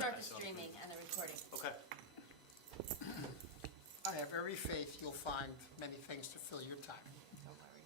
start the streaming and the recording. Okay. I have every faith you'll find many things to fill your time. Don't worry.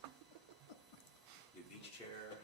New beach chair.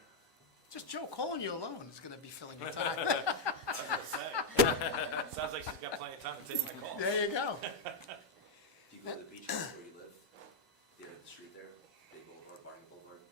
Just Joe calling you alone is going to be filling your time. I was gonna say. Sounds like she's got plenty of time to take my call. There you go. Do you go to the beach where you live? There at the street there, Bay Boulevard, Barney Boulevard?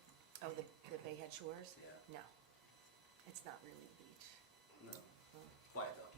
Oh, the Bayhead Shores? Yeah. No. It's not really a beach. No. Quiet though.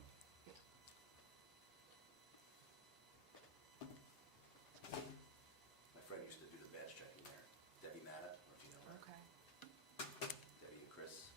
My friend used to do the badge checking there. Debbie Matta, or if you know her. Okay. Debbie and Chris.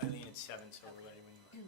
Eileen, it's 7, so we're ready when you are.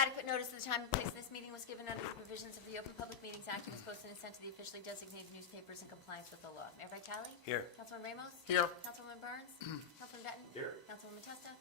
Adequate notice of the time and place of this meeting was given under the provisions of the Open Public Meetings Act and was posted and sent to the officially designated newspapers in compliance with the law. Mayor Vitale? Here. Councilman Ramos? Here. Councilwoman Burns? Councilman Benton? Here. Councilwoman Testa?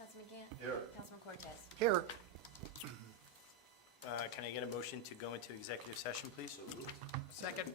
Councilman Gann? Here. Councilman Cortez? Here. Can I get a motion to go into executive session, please? So moved. Second.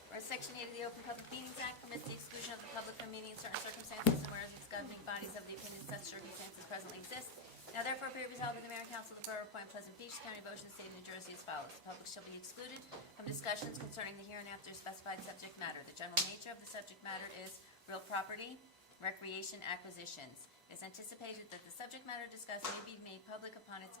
Whereas Section 8 of the Open Public Meetings Act permits the exclusion of the public from meeting in certain circumstances, and whereas the governing bodies of the opinion such circumstances presently exist, now therefore be it resolved by the Mayor and Council of the Borough of Point Pleasant Beach, County of Ocean, State of New Jersey as follows. The public shall be excluded from discussions concerning the hereinafter specified subject matter. The general nature of the subject matter is real property, recreation acquisitions. It is anticipated that the subject matter discussed may be made public upon its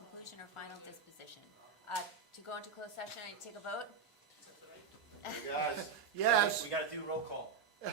conclusion or final disposition. To go into closed session, I take a vote. Guys. Yes. We gotta do roll call. They're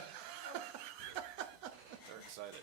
excited.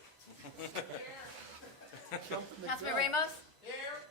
Councilman Ramos? Here.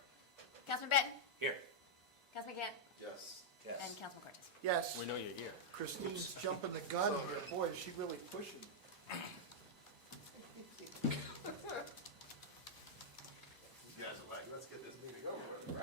Councilman Benton? Here. Councilman Gann? Yes. And Councilman Cortez? Yes. We know you're here. Christine's jumping the gun here. Boy, is she really pushing. You guys are like, let's get this meeting over with.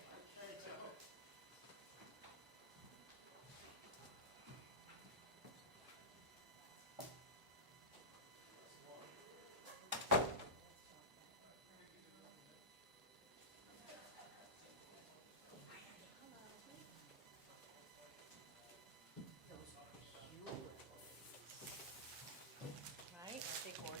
Right, big horn.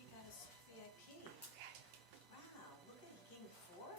You got us VIP. Wow, look at King 4. Oh,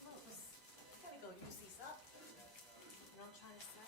smokes. I gotta go use these up. You know what I'm trying to say?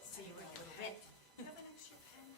See you in a little bit. You have an extra pen?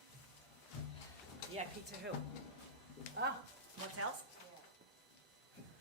VIP to who? Oh, motels?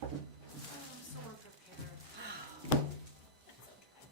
Oh, I'm so unprepared. That's okay.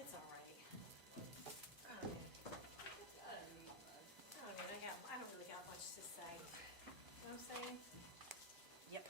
It's all right. I don't really got much to say. You know what I'm saying? Yep.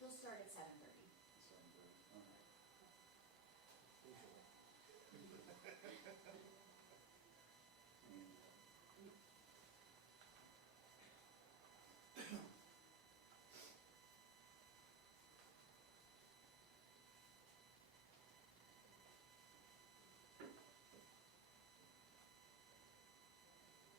They'll start at 7:30.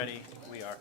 ready, we are.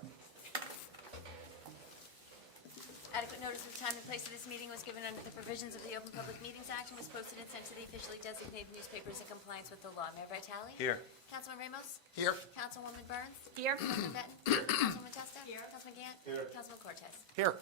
Adequate notice of the time and place of this meeting was given under the provisions of the Open Public Meetings Act and was posted and sent to the officially designated newspapers in compliance with the law. Mayor Vitale? Here. Councilman Ramos? Here. Councilwoman Burns? Here. Councilman Benton? Councilwoman Testa? Here. Councilman Gann? Here. Councilman Cortez? Here.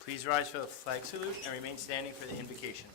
Please rise for the flag salute and remain standing for the invocation.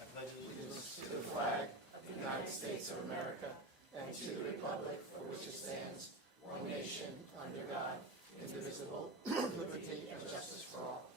I pledge allegiance to the flag of the United States of America and to the republic for which it stands, one nation, under God, indivisible, liberty and justice for all.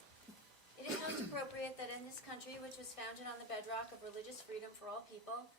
It is most appropriate that in this country, which was founded on the bedrock of religious freedom for all people,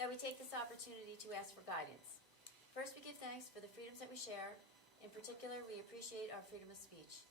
that we take this opportunity to ask for guidance. First, we give thanks for the freedoms that we share. In particular, we appreciate our freedom of speech.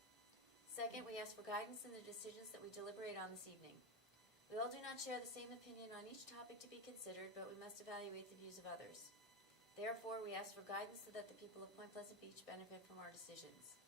Second, we ask for guidance in the decisions that we deliberate on this evening. We all do not share the same opinion on each topic to be considered, but we must evaluate the views of others. Therefore, we ask for guidance so that the people of Point Pleasant Beach benefit from our decisions.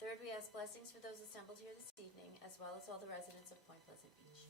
Third, we ask blessings for those assembled here this evening, as well as all the residents of Point Pleasant Beach.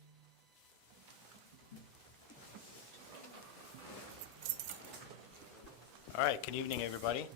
All right, good evening, everybody.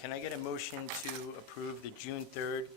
Can I get a motion to approve the June 3rd,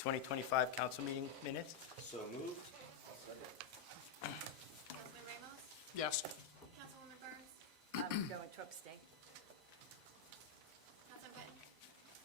2025 council meeting minutes? So moved. Councilman Ramos? Yes. Councilwoman Burns? I'm going to abstain. Councilman Benton?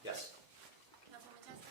Yes. Councilwoman Testa?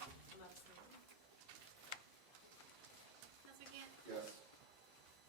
Councilman Gann? Yes.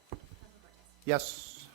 Councilman Cortez? Yes.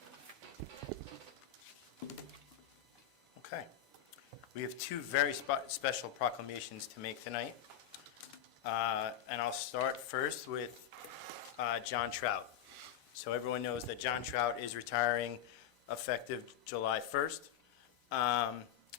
Okay. We have two very special proclamations to make tonight. And I'll start first with John Trout. So everyone knows that John Trout is retiring effective July 1st.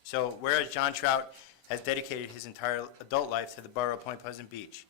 So whereas John Trout has dedicated his entire adult life to the borough of Point Pleasant Beach,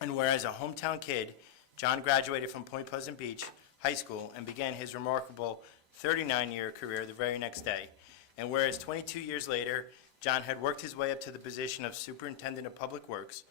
and whereas a hometown kid, John graduated from Point Pleasant Beach High School and began his remarkable 39-year career the very next day, and whereas 22 years later, John had worked his way up to the position of Superintendent of Public Works,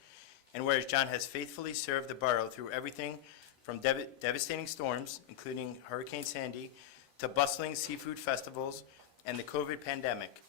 and whereas John has faithfully served the borough through everything from devastating storms, including Hurricane Sandy, to bustling seafood festivals and the COVID pandemic,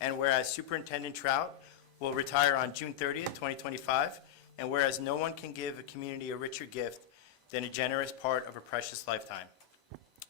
and whereas Superintendent Trout will retire on June 30th, 2025, and whereas no one can give a community a richer gift than a generous part of a precious lifetime.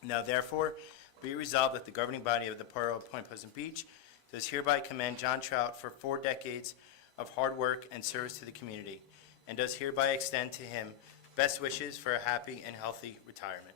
Now therefore, be it resolved that the governing body of the borough of Point Pleasant Beach does hereby commend John Trout for 4 decades of hard work and service to the community, and does hereby extend to him best wishes for a happy and healthy retirement.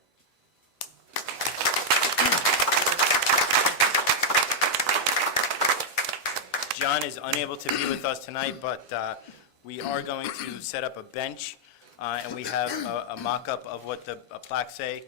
John is unable to be with us tonight, but we are going to set up a bench, and we have a mock-up of what the plaques say.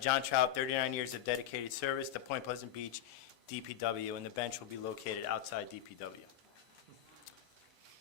John Trout, 39 years of dedicated service to Point Pleasant Beach DPW, and the bench will be located outside DPW.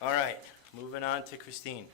All right, moving on to Christine.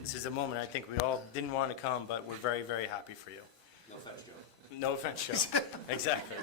This is a moment I think we all didn't want to come, but we're very, very happy for you. No offense, Joe. No offense, Joe. Exactly.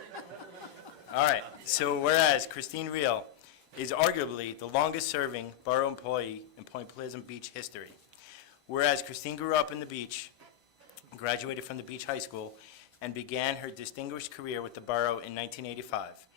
All right, so whereas Christine Reel is arguably the longest-serving borough employee in Point Pleasant Beach history, whereas Christine grew up in the beach, graduated from the Beach High School, and began her distinguished career with the borough in 1985,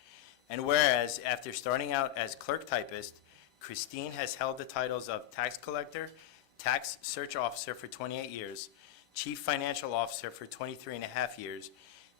and whereas after starting out as clerk typist, Christine has held the titles of tax collector, tax search officer for 28 years, chief financial officer for 23 and a half years,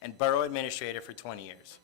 and borough administrator for 20 years.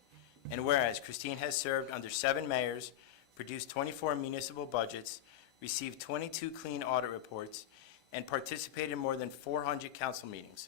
And whereas Christine has served under 7 mayors, produced 24 municipal budgets, received 22 clean audit reports, and participated in more than 400 council meetings.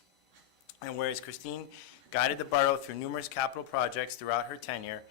And whereas Christine guided the borough through numerous capital projects throughout her tenure,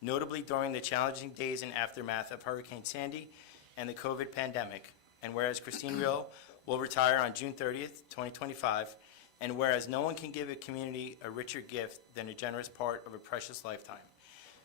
notably during the challenging days and aftermath of Hurricane Sandy and the COVID pandemic. And whereas Christine Reel will retire on June 30th, 2025, and whereas no one can give a community a richer gift than a generous part of a precious lifetime.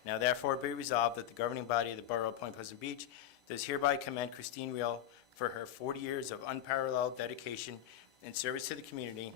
Now therefore be resolved that the governing body of the borough of Point Pleasant Beach does hereby commend Christine Reel for her 40 years of unparalleled dedication and service to the community,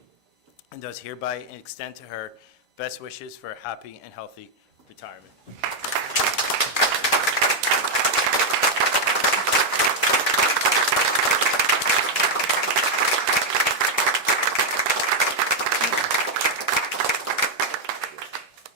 and does hereby extend to her best wishes for a happy and healthy retirement.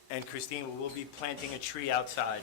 And Christine, we will be planting a tree outside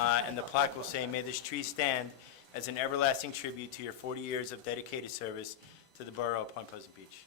And the plaque will say, "May this tree stand as an everlasting tribute to your 40 years of dedicated service to the borough of Point Pleasant Beach."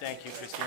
Thank you, Christine.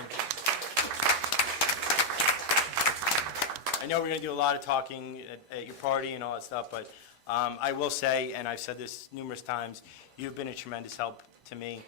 I know we're going to do a lot of talking at your party and all that stuff, but I will say, and I've said this numerous times, you've been a tremendous help to me.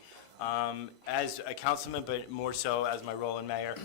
As a councilman, but more so as my role in mayor,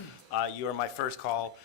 you are my first call,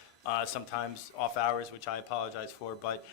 sometimes off hours, which I apologize for, but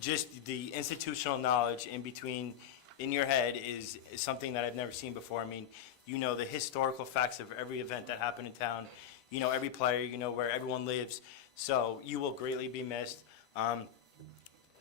just the institutional knowledge in your head is something that I've never seen before. I mean, you know the historical facts of every event that happened in town. You know every player, you know where everyone lives. So you will greatly be missed. I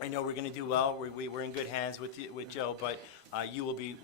know we're going to do well. We're in good hands with Joe, but you'll be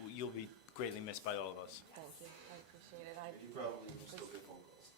greatly missed by all of us. Thank you, I appreciate it. You probably will still get phone calls.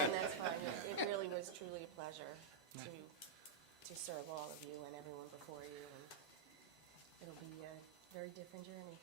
And that's fine. It really was truly a pleasure to serve all of you and everyone before you, and it'll be a very different journey.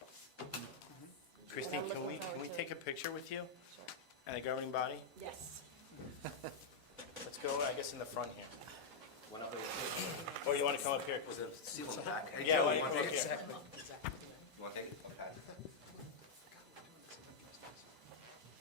Christine, I'm can looking we forward to take it. a picture with you Sure. and the governing body? Yes. Let's go, I guess, in the front here. Went up there. Or you want to come up here? Was the seal on the back? Hey, Yeah, Joe, why you don't want you to come take up it? here? You want to take it?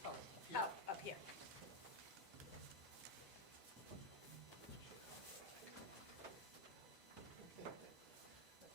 Okay. Oh, up here.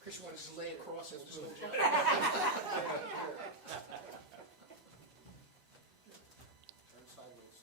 Chris, you want to just lay across as we go? Turn sideways.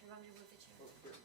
You want me to move the chair? Wait.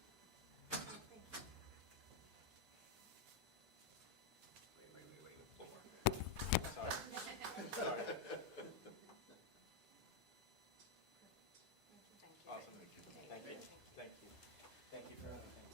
One more. Awesome. Thank you. Thank you. Thank you for everything.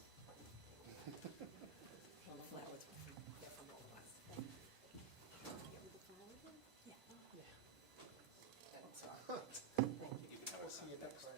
We'll see you next time.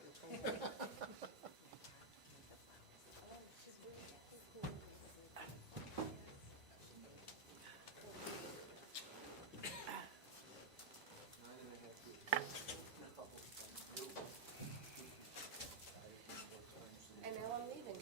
And now I'm leaving.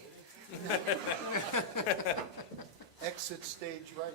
Exit stage right.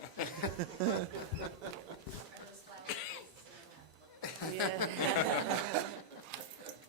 Yeah.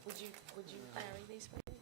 Would you carry these for me?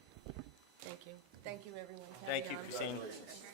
Thank you. Thank you, everyone. Carry Thank you, on. Christine.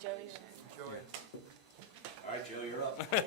Joey? Enjoy it. All right, Joe, you're up. Yeah,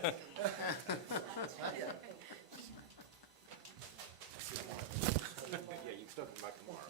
you can still come back tomorrow.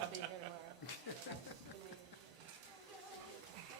I'll be here tomorrow.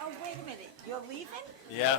Oh, wait a minute, you're leaving? Yeah,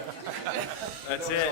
that's it.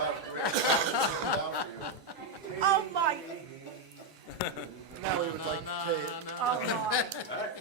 Oh, my, Now we would like to say, oh, my.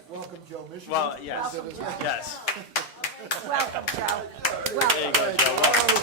welcome, Joe Michigan. Well, yes, yes. Welcome, Joe. There you Welcome, go, Joe. Welcome.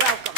welcome.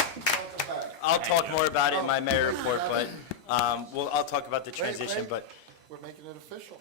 I'll talk more about it in my mayor report, but I'll talk about the transition, wait. but, We're making it official.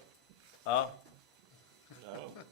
oh.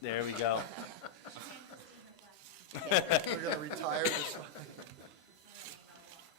There we go. We're gonna retire this.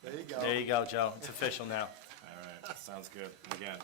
There you go. There you go, Joe. It's official now. All right, sounds good. Again.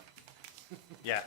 Yeah.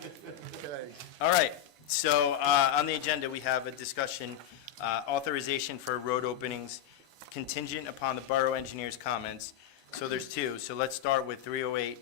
Okay. All right, so on the agenda, we have a discussion, authorization for road openings contingent upon the borough engineer's comments. So there's two, so let's start with 308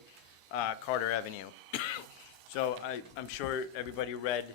Carter Avenue. So I'm sure everybody read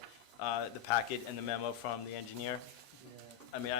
the packet and the memo from the engineer. I mean,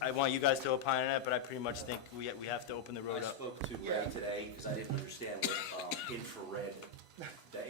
I want you guys to opine on it, but I pretty much think we have to open the I road up. spoke to Ray today because I didn't understand what the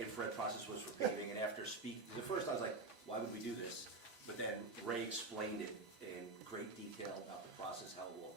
infrared process was for paving, and after speaking, at first I was like, why would we do this? But then Ray explained it in great detail about the process, how it will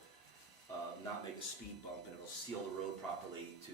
not make a speed bump, and it'll seal the road properly to,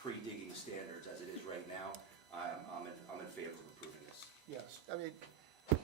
pre-digging standards as it is right now. I'm in favor of approving this. Yes, I mean,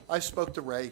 I spoke to Ray,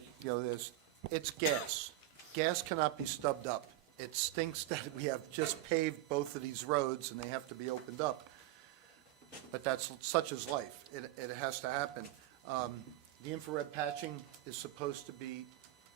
it's gas. Gas cannot be stubbed up. It stinks that we have just paved both of these roads and they have to be opened up. But that's, such is life. It has to happen. The infrared patching is supposed to be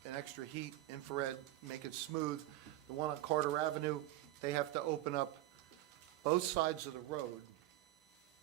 an extra heat, infrared, make it smooth. The one on Carter Avenue, they have to open up both sides of the road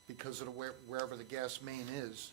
because of wherever the gas main is.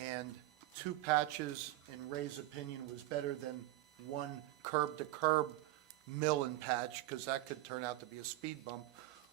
And 2 patches, in Ray's opinion, was better than 1 curb-to-curb mill and patch, because that could turn out to be a speed bump.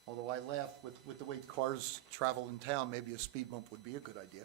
Although I laugh with the way cars travel in town, maybe a speed bump would be a good idea.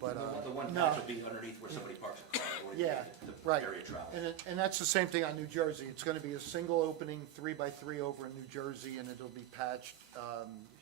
But, The one no. patch would be underneath where somebody parks a car, or Yeah, the right. area travel. And that's the same thing on New Jersey. It's gonna be a single opening, 3x3 over in New Jersey, and it'll be patched.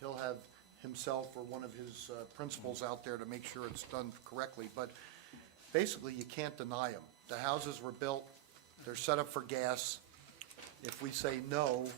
He'll have himself or one of his principals out there to make sure it's done correctly. But basically, you can't deny them. The houses were built, they're set up for gas. If we say no,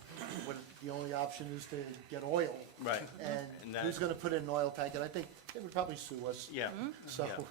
the only option is to get oil. Right. And And that- who's gonna put in an oil tank? And I think they would probably sue us. Yeah. So, Yeah.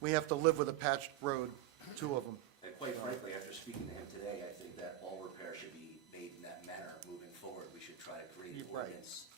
we have to live with a patched road, 2 of them. And quite frankly, after speaking to him today, I think that all repairs should be made in that manner moving forward. We should try to create an Right. ordinance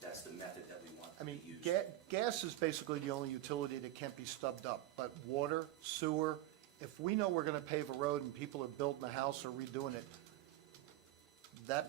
that's the method that we want I to mean, use. gas is basically the only utility that can't be stubbed up, but water, sewer, if we know we're gonna pave a road and people are building a house or redoing it, that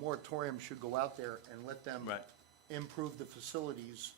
moratorium should go out there and let them Right. improve the facilities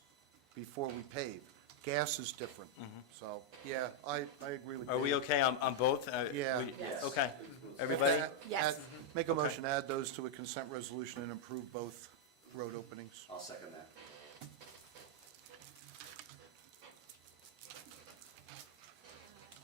before we pave. Gas is different, so, yeah, I agree with you. Are we okay on both? Yeah. Yes. Okay. Everybody? Yes. Make a motion, to add those to a consent resolution and approve both road openings. I'll second that.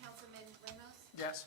Councilman Ramos? Yes.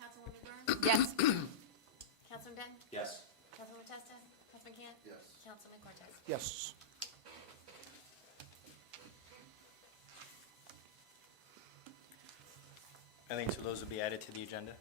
Councilwoman Burns? Yes. Councilman Ben? Yes. Councilwoman Testa? Councilman Cann? Yes. Councilman Cortez? Yes. I think so those will be added to the agenda.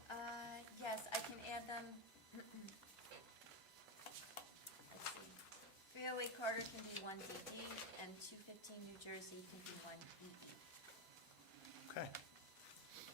Yes, I can add them. Let's see. 308 Carter can be 1DD, and 215 New Jersey can be 1EE. Okay.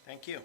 Thank you.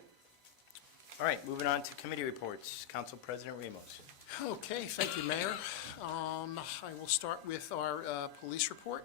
All right, moving on to committee reports. Council President Ramos. Okay, thank you, Mayor. I will start with our police report.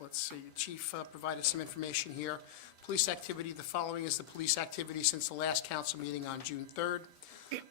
Let's see, Chief provided some information here. Police activity, the following is the police activity since the last council meeting on June 3rd.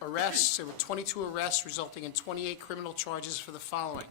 Arrests, there were 22 arrests resulting in 28 criminal charges for the following: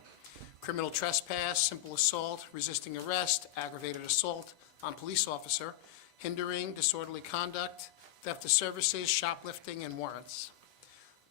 criminal trespass, simple assault, resisting arrest, aggravated assault on police officer, hindering, disorderly conduct, theft of services, shoplifting, and warrants.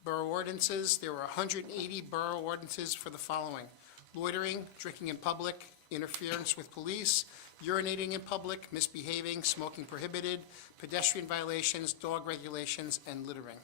Borough ordinances, there were 180 borough ordinances for the following: loitering, drinking in public, interference with police, urinating in public, misbehaving, smoking prohibited, pedestrian violations, dog regulations, and littering.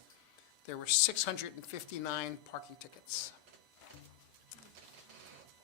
There were 659 parking tickets.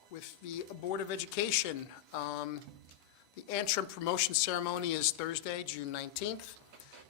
With the Board of Education, the Antrim promotion ceremony is Thursday, June 19th.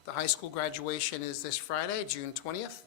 The high school graduation is this Friday, June 20th.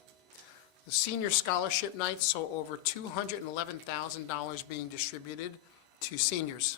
The senior scholarship night saw over $211,000 being distributed to seniors.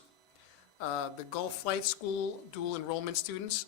The Gulf Flight School dual enrollment students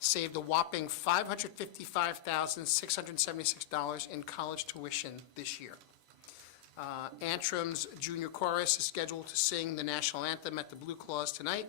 saved a whopping $555,676 in college tuition this year. Antrim's junior chorus is scheduled to sing the national anthem at the Blue Claws tonight,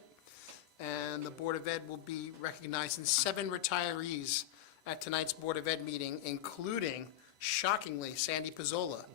and the Board of Ed will be recognizing 7 retirees at tonight's Board of Ed meeting, including, shockingly, Sandy Pizzola,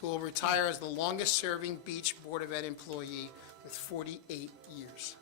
who will retire as the longest-serving Beach Board of Ed employee with 48 years.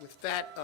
With that,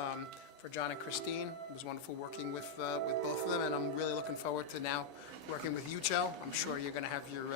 for John and Christine, it was wonderful working with both of them, and I'm really looking forward to now working with you, Joe. I'm sure you're going to have your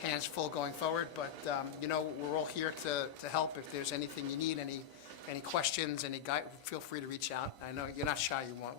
hands full going forward, but, we're all here to help. If there's anything you need, any questions, feel free to reach out. I know you're not shy, we'll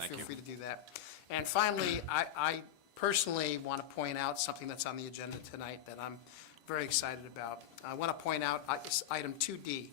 feel free to do that. And finally, I personally want to point out something that's on the agenda tonight that I'm very excited about. I want to point out item 2D,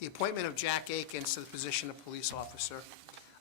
the appointment of Jack Akins to the position of police officer.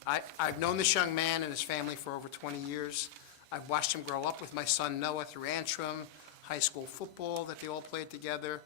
I've known this young man and his family for over 20 years. I've watched him grow up with my son Noah through Antrim, high school football that they all played together,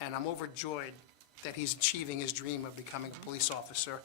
and I'm overjoyed that he's achieving his dream of becoming a police officer.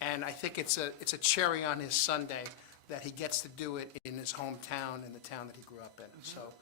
And I think it's a cherry on his sundae that he gets to do it in his hometown, in the town that he grew up in. So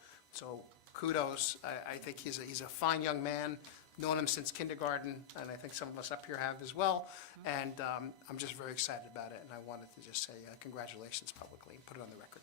kudos. I think he's a fine young man. Known him since kindergarten, and I think some of us up here have as well. And I'm just very excited about it, and I wanted to just say congratulations publicly and put it on the record.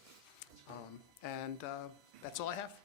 That's all I have.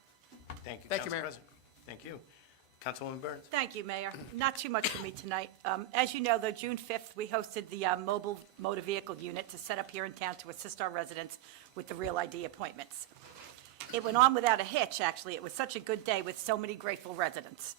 Thank you, Thank you, Council Mayor. President. Thank you. Councilwoman Burns? Thank you, Mayor. Not too much for me tonight. As you know, though, June 5th, we hosted the mobile motor vehicle unit to set up here in town to assist our residents with the Real ID appointments. It went on without a hitch, actually. It was such a good day with so many grateful residents.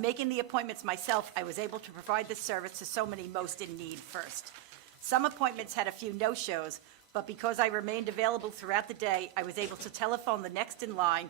Making the appointments myself, I was able to provide this service to so many most in need first. Some appointments had a few no-shows, but because I remained available throughout the day, I was able to telephone the next in line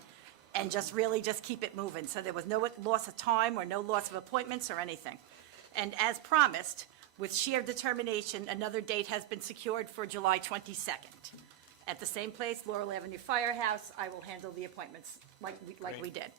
and just keep it moving. So there was no loss of time or no loss of appointments or anything. And as promised, with sheer determination, another date has been secured for July 22nd. At the same place, Laurel Avenue Firehouse, I will handle the appointments like we did.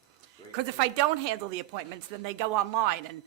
Because if I don't handle the appointments, then they go online, and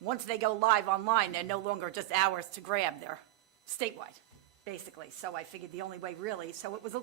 once they go live online, they're no longer just hours to grab. They're statewide, basically. So I figured the only way really, so it was,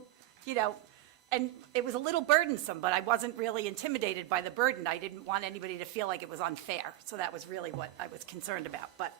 and it was a little burdensome, but I wasn't really intimidated by the burden. I didn't want anybody to feel like it was unfair. So that was really what I was concerned about. But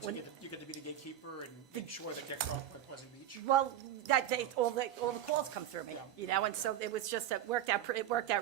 So you get to be the gatekeeper and ensure that gets off by Pleasant Beach? well, that day, all the calls come through me, and so it was just, it worked out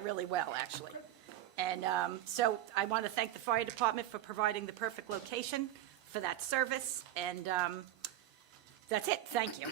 really well, actually. And so I want to thank the fire department for providing the perfect location for that service, and that's it, thank you.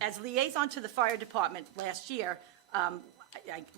As liaison to the fire department last year,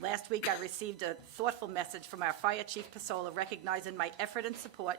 last week I received a thoughtful message from our Fire Chief Pasola recognizing my effort and support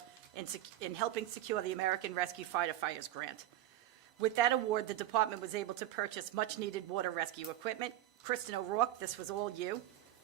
in helping secure the American Rescue Firefighters Grant. With that award, the department was able to purchase much-needed water rescue equipment. Kristen O'Rourke, this was all you.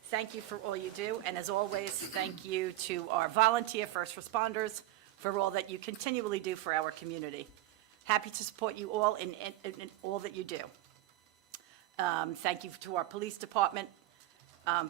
Thank you for all you do, and as always, thank you to our volunteer first responders for all that you continually do for our community. Happy to support you all in all that you do. Thank you to our police department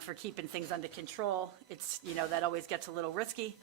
for keeping things under control. It's, that always gets a little risky.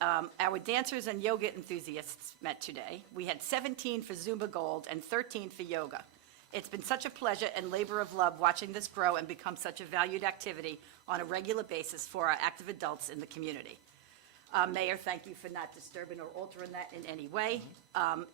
Our dancers and yoga enthusiasts met today. We had 17 for Zumba Gold and 13 for yoga. It's been such a pleasure and labor of love watching this grow and become such a valued activity on a regular basis for our active adults in the community. Mayor, thank you for not disturbing or altering that in any way.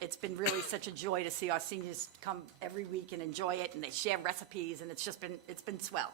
It's been really such a joy to see our seniors come every week and enjoy it, and they share recipes, and it's been swell.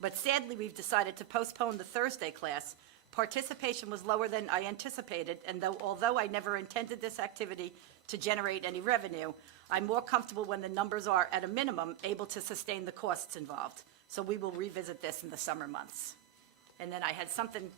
But sadly, we've decided to postpone the Thursday class. Participation was lower than I anticipated, and although I never intended this activity to generate any revenue, I'm more comfortable when the numbers are, at a minimum, able to sustain the costs involved. So we will revisit this in the summer months. And then I had something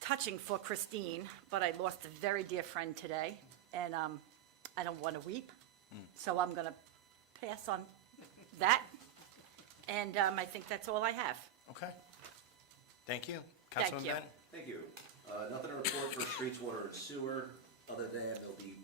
touching for Christine, but I lost a very dear friend today, and I don't want to weep, so I'm going to pass on that, and I think that's all I have. Okay. Thank you. Thank Councilman you. Bennett? Thank you. Nothing to report for streets, water, and sewer, other than there'll be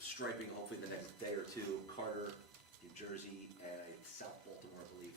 striping hopefully the next day or two, Carter, New Jersey, and South Baltimore, I believe.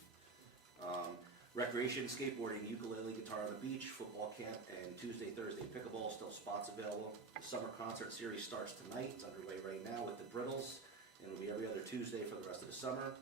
Recreation, skateboarding, ukulele, guitar on the beach, football camp, and Tuesday, Thursday pickleball, still spots available. The summer concert series starts tonight. It's underway right now with the Brittles, and it'll be every other Tuesday for the rest of the summer.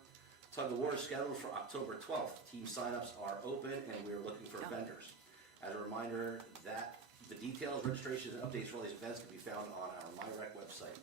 Tug of War is scheduled for October 12th. Team signups are open, and we are looking for vendors. As a reminder, that the details, registrations, and updates for all these events can be found on our MyRec website.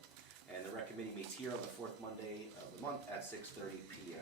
And the rec committee meets here on the fourth Monday of the month at 6:30 p.m.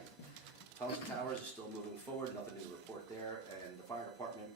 Tunnels and Towers is still moving forward, nothing new to report there, and the fire department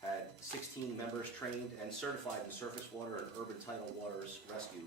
had 16 members trained and certified in surface water and urban tidal waters rescue.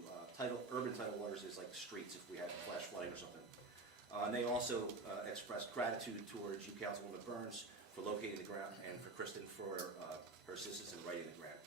Urban tidal waters is like streets if we had flash flooding or something. And they also expressed gratitude towards you, Councilwoman Burns, for locating the grant, and for Kristen for her assistance in writing the grant.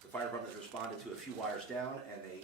The fire department has responded to a few wires down, and they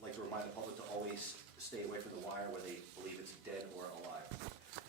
like to remind the public to always stay away from the wire where they believe it's dead or alive.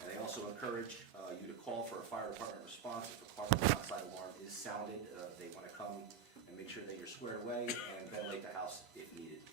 And they also encourage you to call for a fire department response if a carbon monoxide alarm is sounded. They want to come and make sure that you're squared away and ventilate the house if needed.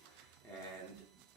And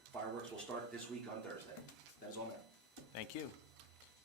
fireworks will start this week on Thursday. That is all, Mayor. Thank you.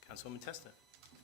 Councilwoman Testa?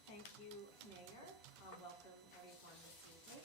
Thank you, Mayor. Welcome everyone this evening.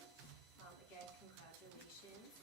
Again, congratulations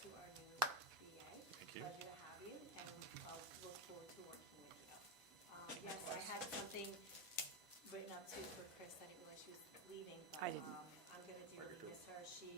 to our new BA. Thank you. Pleasure to have you, and I'll look forward to working with you. Yes, I had something written up too for Chris. I didn't realize she was leaving, but I didn't. I'm going to dearly miss her. She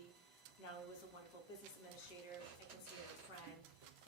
not only was a wonderful business administrator, I consider her a friend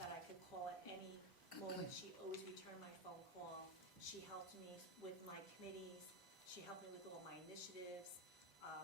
that I could call at any moment. She always returned my phone call. She helped me with my committees. She helped me with all my initiatives.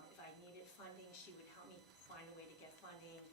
If I needed funding, she would help me find a way to get funding.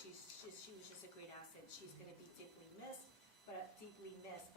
She was just a great asset. She's going to be deeply missed, but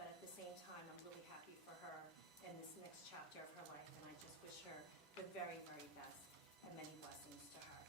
at the same time, I'm really happy for her in this next chapter of her life, and I just wish her the very, very best and many blessings to her.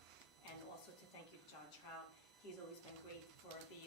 And also to thank you, John Trout. He's always been great for the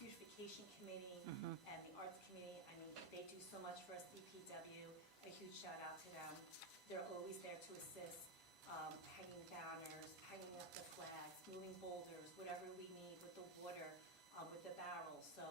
beautification committee and the arts committee. I mean, they do so much for us, DPW. A huge shout out to them. They're always there to assist, hanging banners, hanging up the flags, moving boulders, whatever we need with the water, with the barrels. So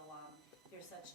they're such,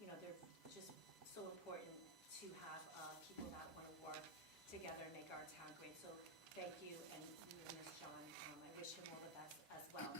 they're just so important to have people that want to work together and make our town great. So thank you, and Miss John, I wish him all the best as well.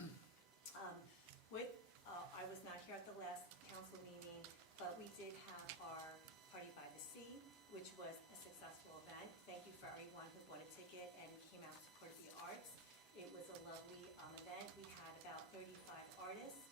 I was not here at the last council meeting, but we did have our Party by the Sea, which was a successful event. Thank you for everyone who bought a ticket and came out to support the arts. It was a lovely event. We had about 35 artists.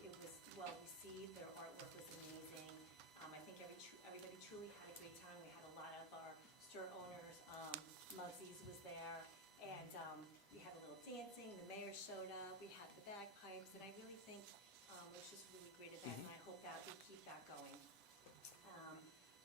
It was well received. Their artwork was amazing. I think everybody truly had a great time. We had a lot of our store owners. Muggsy's was there, and we had a little dancing. The mayor showed up. We had the bagpipes, and I really think it was just a really great event, and I hope that we keep that going.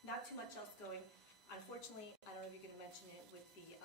Not too much else going. Unfortunately, I don't know if you're going to mention it with the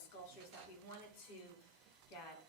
sculptures that we wanted to get.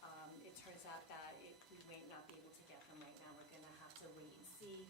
It turns out that we may not be able to get them right now. We're going to have to wait and see.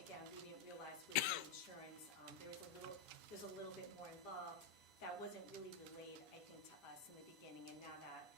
Again, we didn't realize with the insurance, there's a little bit more involved. That wasn't really relayed, I think, to us in the beginning, and now that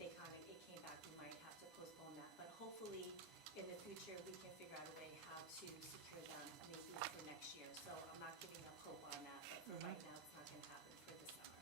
it came back, we might have to postpone that. But hopefully, in the future, we can figure out a way how to secure them, maybe for next year. So I'm not giving up hope on that, but for right now, it's not going to happen for the summer.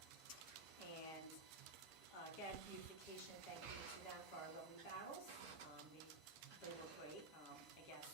And again, beautification, thank you to them for our lovely barrels. They were great. I guess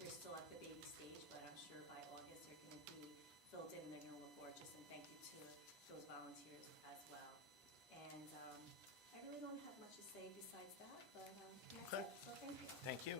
they're still at the baby stage, but I'm sure by August they're going to be filled in and they're going to look gorgeous. And thank you to those volunteers as well. And I really don't have much to say besides that, but that's Okay. it. So thank you. Thank you.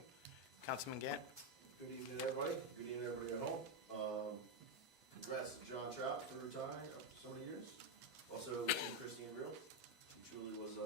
Councilman Gant? Good evening, everybody. Good evening, everybody at home. Congrats to John Trout for retiring after so many years. Also, to Christine Real. She truly was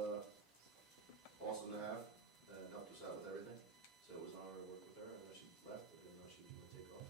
awesome to have and helped us out with everything. So it was an honor to work with her. I know she left. I didn't know she was going to take off.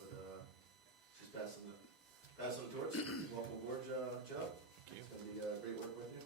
But she's passing the torch. Welcome aboard, Joe. It's going to be great work with you.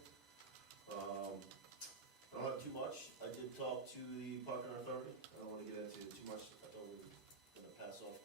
I don't have too much. I did talk to the parking authority. I don't want to get into too much. I thought we were going to pass off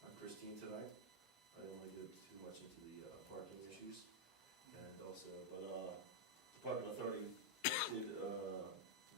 on Christine tonight. I didn't want to get too much into the parking issues. And also, but the parking authority did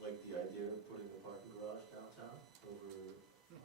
like the idea of putting a parking garage downtown over in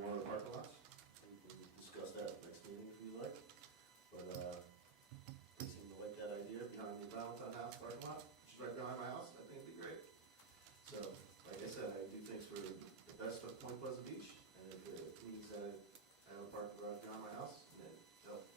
one of the parking lots. We can discuss that next meeting if you like. But they seem to like that idea behind the Valentine House parking lot, which is right behind my house. I think it'd be great. So, like I said, I do things for the best of Point Pleasant Beach, and if it means that I have a parking garage behind my house, and it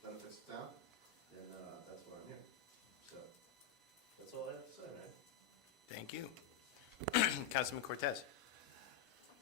benefits the town, then that's why I'm here. So, that's all I have to say, man. Thank you. Councilman Cortez?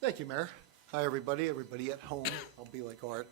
Thank you, Mayor. Hi, everybody at home. I'll be like Art.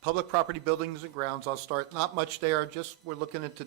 Public property buildings and grounds, I'll start, not much there, just we're looking into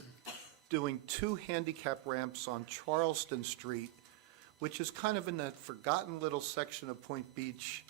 doing 2 handicap ramps on Charleston Street, which is kind of in that forgotten little section of Point Beach.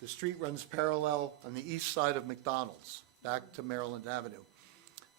The street runs parallel on the east side of McDonald's, back to Maryland Avenue.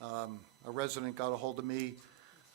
A resident got a hold of me,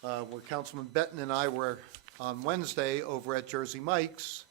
where Councilman Benton and I were on Wednesday over at Jersey Mike's,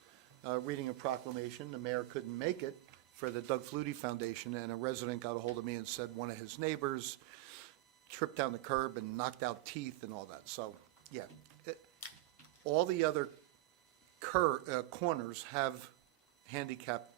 reading a proclamation. The mayor couldn't make it for the Doug Flutie Foundation, and a resident got a hold of me and said one of his neighbors tripped down the curb and knocked out teeth and all that. So, yeah, all the other corners have handicap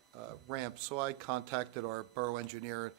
ramps, so I contacted our borough engineer.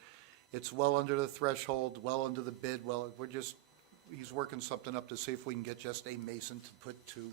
It's well under the threshold, well under the bid, he's working something up to see if we can get just a mason to put 2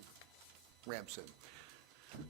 ramps in.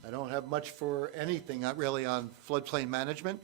I don't have much for anything, not really on floodplain management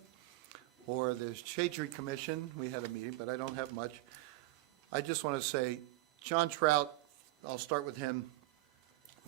or the Shade Tree Commission. We had a meeting, but I don't have much. I just want to say, John Trout, I'll start with him.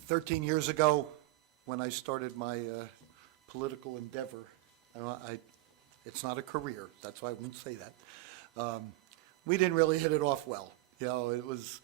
13 years ago, when I started my political endeavor, it's not a career, that's why I won't say that. We didn't really hit it off well. You know, it was,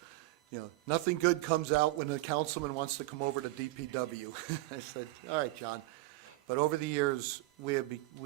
you know, nothing good comes out when a councilman wants to come over to DPW. I said, all right, John. But over the years, we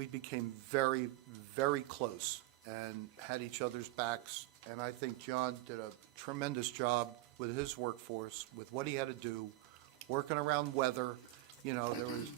became very, very close and had each other's backs. And I think John did a tremendous job with his workforce, with what he had to do, working around weather. You know, there was,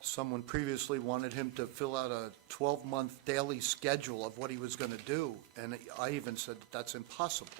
someone previously wanted him to fill out a 12-month daily schedule of what he was going to do, and I even said that's impossible.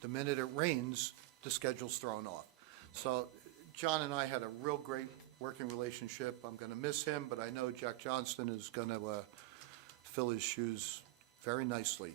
The minute it rains, the schedule's thrown off. So John and I had a real great working relationship. I'm going to miss him, but I know Jack Johnston is going to fill his shoes very nicely.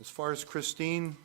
As far as Christine,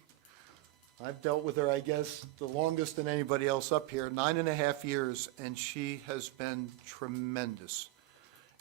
I've dealt with her, I guess, the longest than anybody else up here, 9.5 years, and she has been tremendous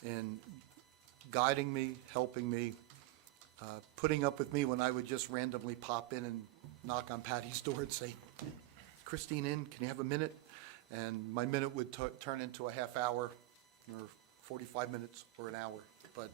in guiding me, helping me, putting up with me when I would just randomly pop in and knock on Patty's door and say, Christine in, can you have a minute? And my minute would turn into a half hour, or 45 minutes, or an hour. But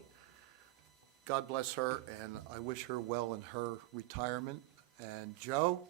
God bless her, and I wish her well in her retirement. And Joe,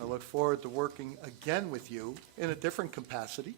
I look forward to working again with you in a different capacity.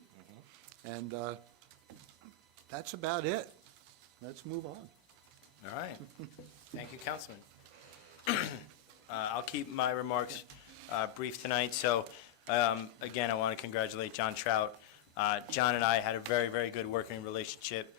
And that's about it. Let's move on. All right. Thank you, Councilman. I'll keep my remarks brief tonight. So, again, I want to congratulate John Trout. John and I had a very, very good working relationship.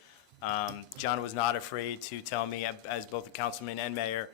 John was not afraid to tell me, as both the councilman and mayor,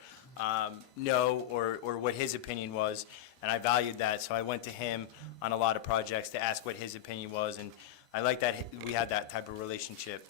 no, or what his opinion was, and I valued that. So I went to him on a lot of projects to ask what his opinion was, and I like that we had that type of relationship.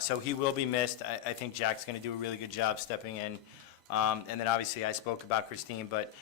So he will be missed. I think Jack's going to do a really good job stepping in. And then obviously I spoke about Christine, but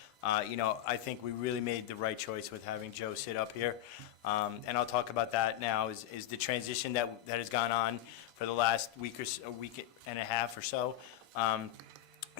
you know, I think we really made the right choice with having Joe sit up here. And I'll talk about that now, is the transition that has gone on for the last week and a half or so.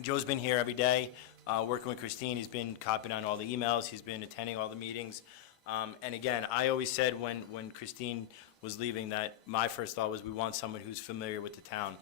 Joe's been here every day, working with Christine. He's been copying on all the emails. He's been attending all the meetings. And again, I always said when Christine was leaving that my first thought was we want someone who's familiar with the town.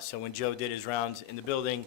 So when Joe did his rounds in the building,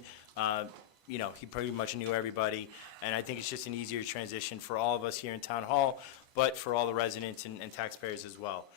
you know, he pretty much knew everybody. And I think it's just an easier transition for all of us here in Town Hall, but for all the residents and taxpayers as well.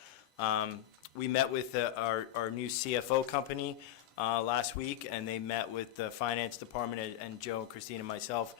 We met with our new CFO company last week, and they met with the finance department and Joe, Christine, and myself.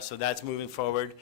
So that's moving forward.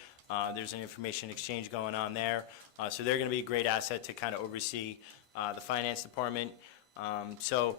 There's an information exchange going on there. So they're going to be a great asset to kind of oversee the finance department. So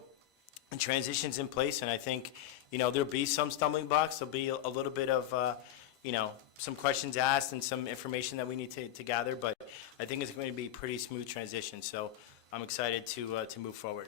the transition's in place, and I think, you know, there'll be some stumbling blocks. There'll be a little bit of, you know, some questions asked and some information that we need to gather, but I think it's going to be a pretty smooth transition. So I'm excited to move forward.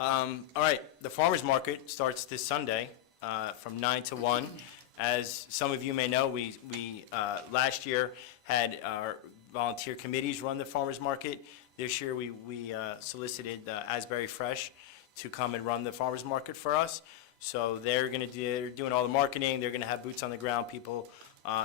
All right, the farmers market starts this Sunday from 9 to 1. As some of you may know, we last year had our volunteer committees run the farmers market. This year we solicited Asbury Fresh to come and run the farmers market for us. So they're doing all the marketing. They're going to have boots on the ground people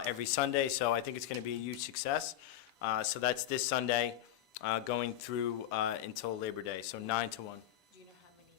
every Sunday. So I think it's going to be a huge success. So that's this Sunday going through until Labor Day. So 9 to 1. Do you know how many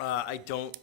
vendors? I don't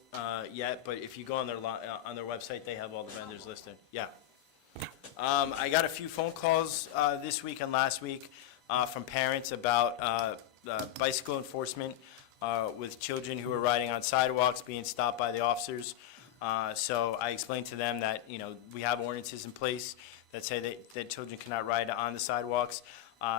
yet, but if you go on their website, they have all the vendors listed. Yeah. I got a few phone calls this week and last week from parents about bicycle enforcement with children who are riding on sidewalks being stopped by the officers. So I explained to them that, you know, we have ordinances in place that say that children cannot ride on the sidewalks.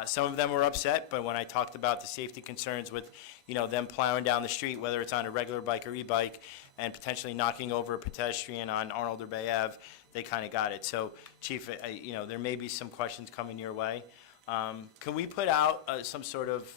Some of them were upset, but when I talked about the safety concerns with, you know, them plowing down the street, whether it's on a regular bike or e-bike, and potentially knocking over a pedestrian on Arnold or Bay Ave, they kind of got it. So, Chief, you know, there may be some questions coming your way. Can we put out some sort of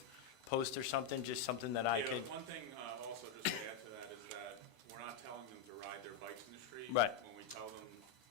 post or something, just something that I could? One thing also just to add to that is that we're not telling them to ride their bikes in the street. Right. When we tell them,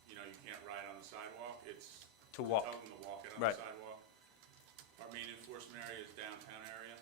you know, you can't ride on the sidewalk, it's To walk. tell them to walk it on Right. the sidewalk. Our main enforcement area is downtown area.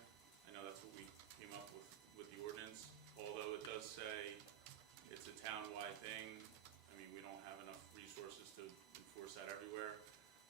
I know that's what we came up with the ordinance, although it does say it's a town-wide thing. I mean, we don't have enough resources to enforce that everywhere,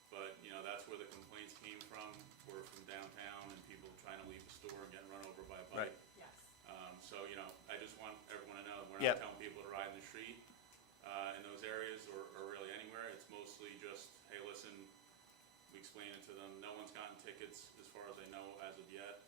but, you know, that's where the complaints came from, were from downtown and people trying to leave the store and getting run over by a bike. Right. Yes. So, you know, I just want everyone to know, we're Yep. not telling people to ride in the street. in those areas or really anywhere. It's mostly just, hey, listen, we explain it to them. No one's gotten tickets as far as I know as of yet.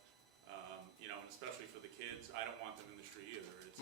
You know, and especially for the kids, I don't want them in the street either. It's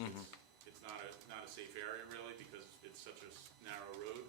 not a safe area really because it's such a narrow road.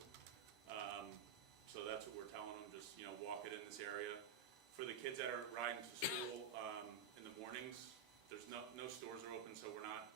So that's what we're telling them, just, you know, walk it in this area. For the kids that are riding to school in the mornings, there's no stores are open, so we're not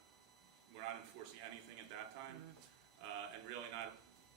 enforcing anything at that time. And really not,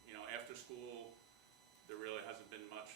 you know, after school, there really hasn't been much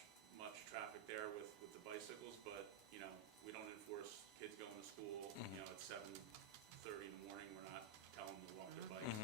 traffic there with the bicycles, but, you know, we don't enforce kids going to school, you know, at 7:30 in the morning. We're not telling them to walk their bikes.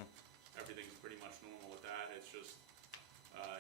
Everything's pretty much normal with that. It's just,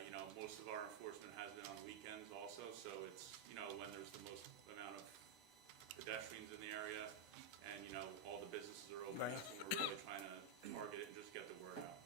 you know, most of our enforcement has been on weekends also, so it's, you know, when there's the most amount of pedestrians in the area and, you know, all the businesses are open, Right. that's when we're really trying to target it and just get the word out.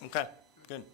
So, Okay, good.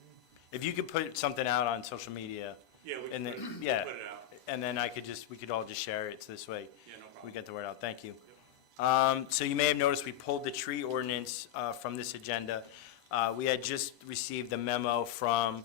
If you could put something out on social media, yeah, we and can then, yeah, put it out. and then we could all just share it, so this way Yeah, no problem. we get the word out. Thank you. So you may have noticed we pulled the tree ordinance from this agenda. We had just received a memo from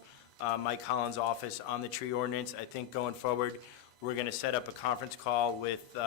Mike Collins' office on the tree ordinance. I think going forward, we're going to set up a conference call with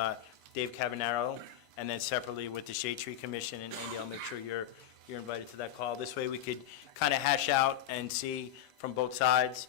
Dave Cavanero, and then separately with the Shade Tree Commission, and Andy, I'll make sure you're invited to that call. This way, we could kind of hash out and see from both sides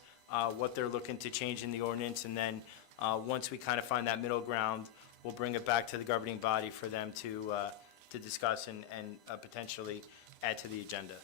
what they're looking to change in the ordinance, and then once we kind of find that middle ground, we'll bring it back to the governing body for them to discuss and potentially add to the agenda.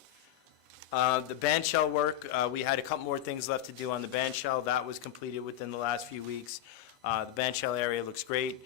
The band shell work, we had a couple more things left to do on the band shell. That was completed within the last few weeks. The band shell area looks great.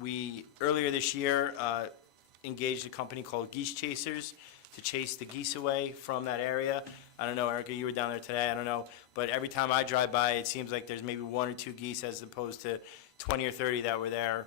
We, earlier this year, engaged a company called Geese Chasers to chase the geese away from that area. I don't know, Erica, you were down there today, I don't know, but every time I drive by, it seems like there's maybe 1 or 2 geese as opposed to 20 or 30 that were there,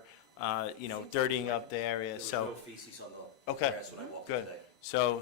you know, dirtying up the area, There was so. no feces on the Okay, grass when I walked good. today. So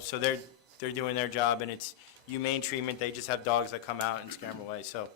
they're doing their job, and it's humane treatment. They just have dogs that come out and scare them away. So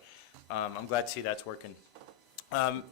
I'm glad to see that's working.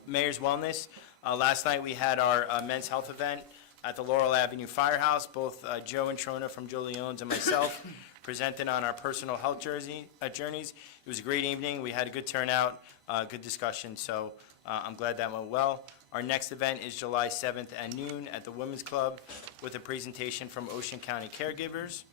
Mayor's Wellness, last night we had our men's health event at the Laurel Avenue Firehouse. Both Joe and Trona from Joe Leone's and myself presented on our personal health journeys. It was a great evening. We had a good turnout, good discussion, so I'm glad that went well. Our next event is July 7th at noon at the Women's Club with a presentation from Ocean County Caregivers.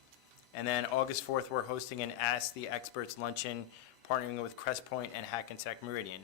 And then August 4th, we're hosting an Ask the Experts luncheon, partnering with Crest Point and Hackensack Meridian.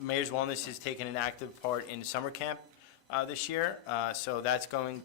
Mayor's Wellness is taking an active part in summer camp this year, so that's going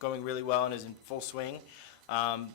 really well and is in full swing.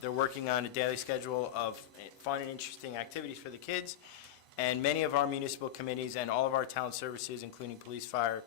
They're working on a daily schedule of fun and interesting activities for the kids. And many of our municipal committees and all of our town services, including police, fire,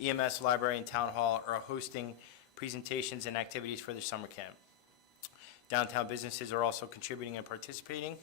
EMS, library, and town hall, are hosting presentations and activities for the summer camp. Downtown businesses are also contributing and participating,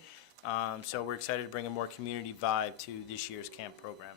so we're excited to bring a more community vibe to this year's camp program.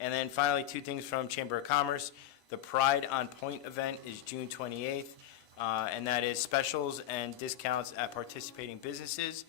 And then finally, 2 things from Chamber of Commerce. The Pride on Point event is June 28th, and that is specials and discounts at participating businesses.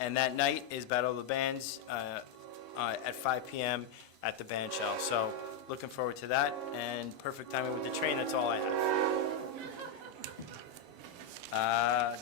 And that night is Battle of the Bands at 5 p.m. at the band shell. So looking forward to that, and perfect timing with the train. That's all I have.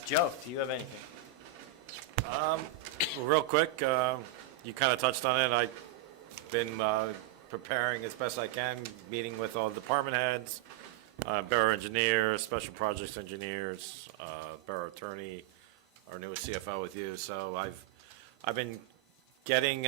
Joe, do you have anything? Real quick, you kind of touched on it. I've been preparing as best I can, meeting with all the department heads, borough engineers, special projects engineers, borough attorney, our newest CFO with you. So I've been getting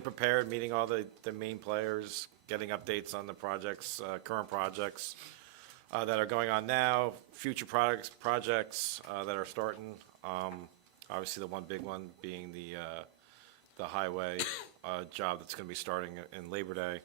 prepared, meeting all the main players, getting updates on the projects, current projects that are going on now, future projects that are starting. Obviously, the one big one being the highway job that's going to be starting in Labor Day.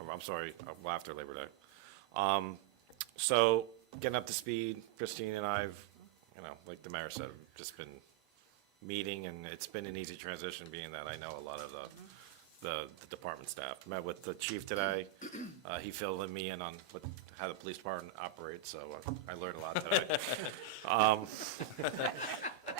I'm sorry, after Labor Day. So getting up to speed, Christine and I've, you know, like the mayor said, just been meeting, and it's been an easy transition, being that I know a lot of the department staff. Met with the chief today. He filled me in on how the police department operates, so I learned a lot today.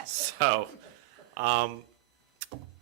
So,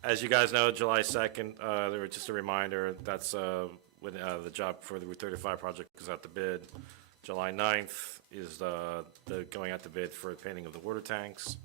as you guys know, July 2nd, there was just a reminder, that's when the job for the Route 35 project goes out to bid. July 9th is the going out to bid for the painting of the water tanks.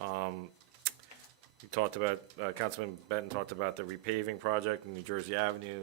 You talked about, Councilman Benton talked about the repaving project in New Jersey Avenue.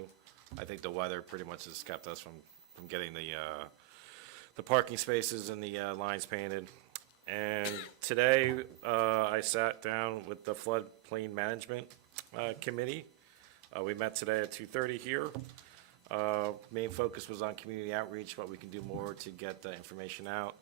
I think the weather pretty much has kept us from getting the parking spaces and the lines painted. And today, I sat down with the floodplain management committee. We met today at 2:30 here. Main focus was on community outreach, what we can do more to get the information out,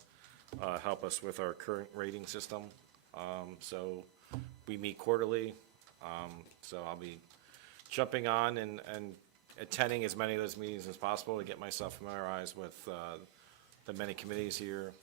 help us with our current rating system. So we meet quarterly, so I'll be jumping on and attending as many of those meetings as possible to get myself familiarized with the many committees here.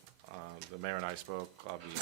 The mayor and I spoke. I'll be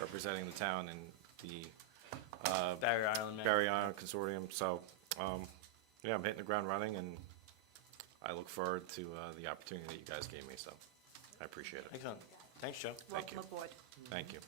representing the town and the Barry Island, Barry Island Consortium. So, yeah, I'm hitting the ground running, and I look forward to the opportunity that you guys gave me, so I appreciate it. Excellent. Thanks, Joe. Thank you. Welcome aboard. Thank you.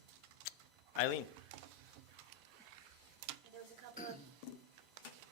Eileen? There was a couple of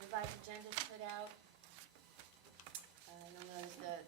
revised agendas put out. You'll notice the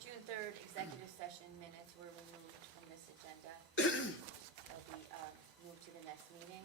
June 3rd executive session minutes were removed from this agenda. They'll be moved to the next meeting.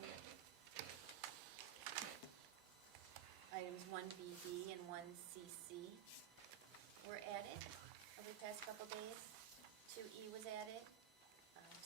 Items 1BB and 1CC were added over the past couple days. 2E was added.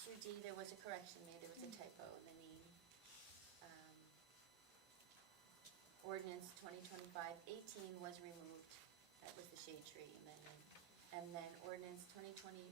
2D, there was a correction made, there was a typo in the name. Ordinance 2025-18 was removed, that was the shade tree amendment. And then ordinance 2025-17,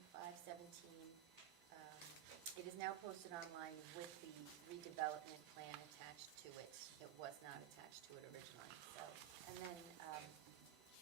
it is now posted online with the redevelopment plan attached to it. It was not attached to it originally, so. And then,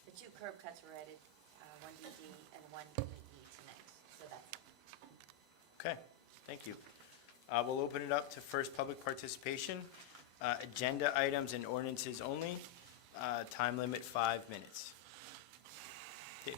the two curb cuts were added, 1DD and 1EE tonight, so that's it. Okay, thank you. We'll open it up to first public participation. Agenda items and ordinances only. Time limit 5 minutes. Dave.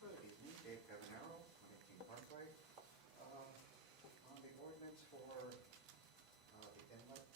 Good evening, Dave Cavanero, 118 Parkway. On the ordinance for the inlet,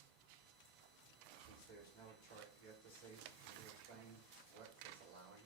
since there's no chart yet to see, can you explain what is allowing?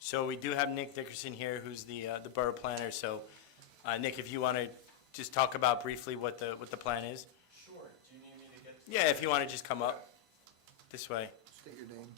So we do have Nick Dickerson here, who's the borough planner. So, Nick, if you want to just talk about briefly what the plan is? Sure, do you need me to get? Yeah, if you want to just come up this way. State your name.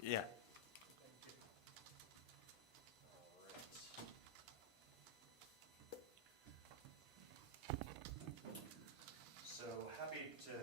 Yeah. So happy to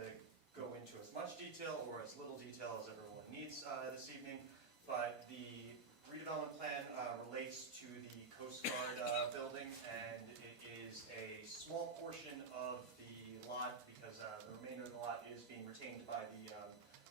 go into as much detail or as little detail as everyone needs this evening, but the redevelopment plan relates to the Coast Guard building, and it is a small portion of the lot because the remainder of the lot is being retained by the,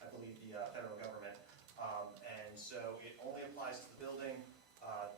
I believe, the federal government. And so it only applies to the building.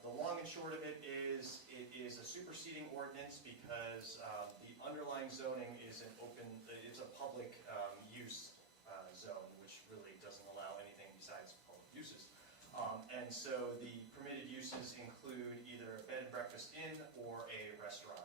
The long and short of it is a superseding ordinance because the underlying zoning is an open, it's a public use zone, which really doesn't allow anything besides public uses. And so the permitted uses include either a bed and breakfast inn or a restaurant.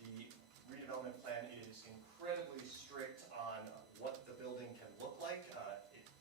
The redevelopment plan is incredibly strict on what the building can look like.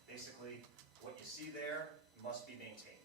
Basically, what you see there must be maintained.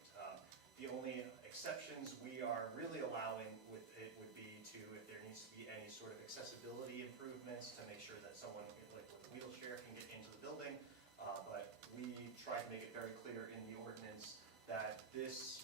The only exceptions we are really allowing with it would be to if there needs to be any sort of accessibility improvements to make sure that someone like with a wheelchair can get into the building. But we try to make it very clear in the ordinance that this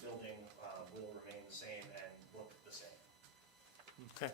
building will remain the same and look the same. Okay.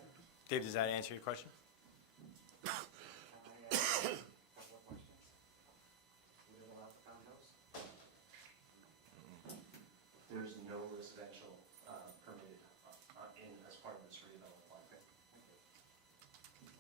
Dave, does that answer your question? I have a couple of questions. Would it allow for townhouse? There's no residential permitted in as part of this redevelopment plan.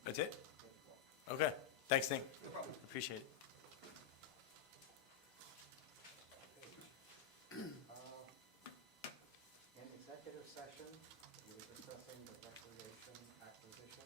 That's it? Okay. Thanks, Nick. Appreciate it. In executive session, we were discussing the recreation acquisition,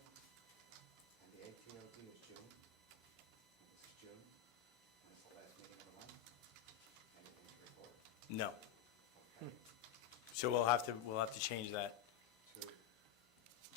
and the ATOD is June. This is June, and it's the last meeting of the month. Anything to report? No. Okay. So we'll have to change that, To,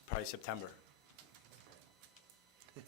probably September. we've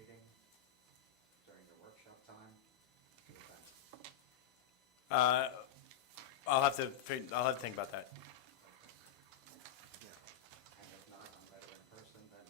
meeting during the workshop time? What do you think? I'll have to think about that. And if not, I'm better in person than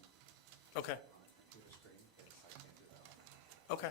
Okay, on a computer screen, because I can't do that. okay.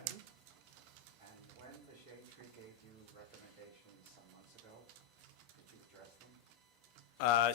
And when the Shade Tree gave you recommendations some months ago, did you address them?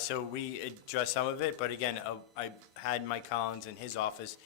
So we addressed some of it, but again, I had Mike Collins in his office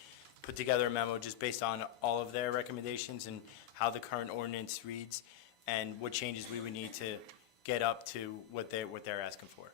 put together a memo just based on all of their recommendations and how the current ordinance reads and what changes we would need to get up to what they're asking for.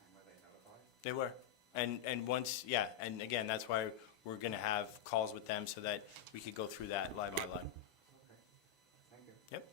And were they notified? They were. And once, yeah, and again, that's why we're gonna have calls with them so that we could go through that line by line. Okay, thank you. Yep.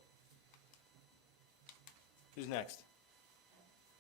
Who's next?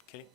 Kitty?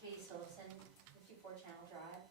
Katie Silverson, 54 Channel Drive.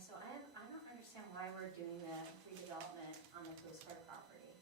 So I don't understand why we're doing the redevelopment on the Coast Guard property.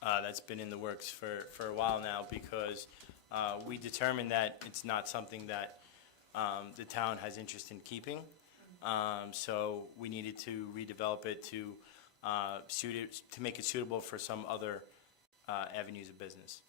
That's been in the works for a while now because we determined that it's not something that the town has interest in keeping. So we needed to redevelop it to to make it suitable for some other avenues of business.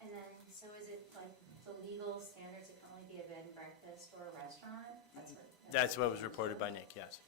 And then, so is it like the legal standards, it can only be a bed and breakfast or a restaurant? That's what was reported by Nick, yes.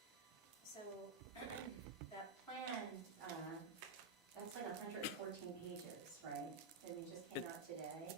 So that plan, that's like 114 pages, right? And you just came out today.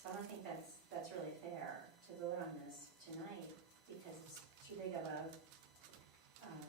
So I don't think that's really fair to vote on this tonight because it's too big of a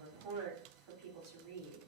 report for people to read.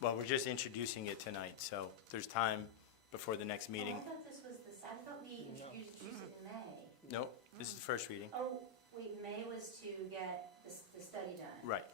Well, we're just introducing it tonight, so there's time before the next meeting. Oh, I thought this was I thought we introduced it in May. Nope, this is the first reading. Oh, wait, May was to get the study done? Right,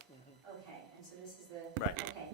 Okay, and so this is the. Right. Okay.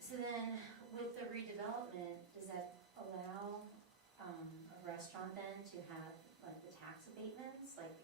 So then, with the redevelopment, does that allow a restaurant then to have like the tax abatements, like?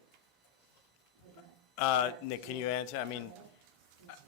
would that- Nick, can you answer? I mean,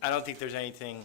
I don't think there's anything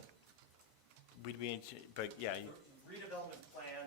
we'd be, but yeah, Redevelopment plan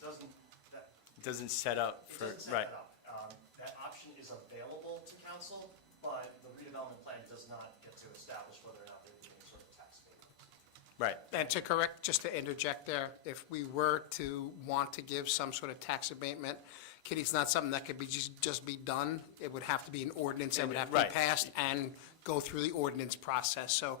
doesn't, it doesn't set up it for, doesn't set right. that up. That option is available to council, but the redevelopment plan does not get to establish whether or not there would be any sort of tax abatement. Right, And to correct, just to interject there, if we were to want to give some sort of tax abatement, Kitty, it's not something that could be just be done. It would have to be an ordinance that would have to be Right. passed and go through the ordinance process. So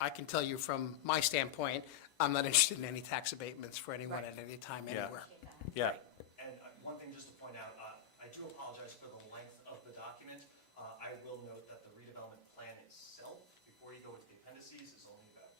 I can tell you from my standpoint, I'm not interested in any tax abatements for anyone at any time, Yeah. anywhere. yeah. And one thing just to point out, I do apologize for the length of the document. I will note that the redevelopment plan itself, before you go into the appendices, is only about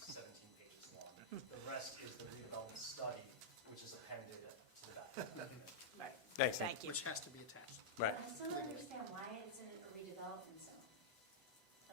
17 pages long. The rest is the redevelopment study, which is appended to the back of the document. Right. Thanks, Nick. Thank you. Which has to be attached. Right. I still don't understand why it's in a redevelopment zone.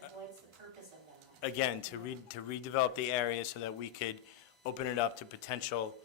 Like, what's the purpose of that? Again, to redevelop the area so that we could open it up to potential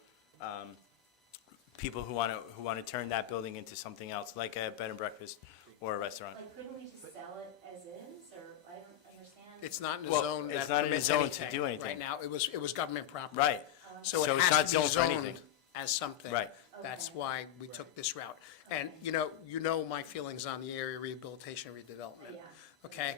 people who want to turn that building into something else, like a bed and breakfast or a restaurant. Like, couldn't we just sell it as is, or I don't understand? It's not in a Well, zone it's that not in a permits zone to do Right anything. now, it was government property. Right, So So it it's not has to be zoned for anything. zoned as something. Right. That's Okay. why we took this route. And, you know my feelings on the area rehabilitation and redevelopment. Yeah. Okay?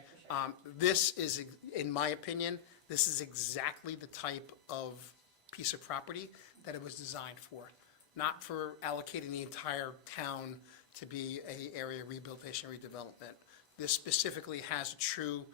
This is, in my opinion, this is exactly the type of piece of property that it was designed for. Not for allocating the entire town to be a area rehabilitation and redevelopment. This specifically has a true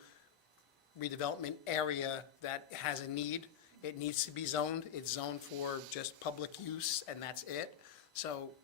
redevelopment area that has a need. It needs to be zoned. It's zoned for just public use, and that's it. So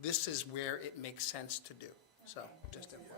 this is where it makes sense to do. So, Okay. just Is a it-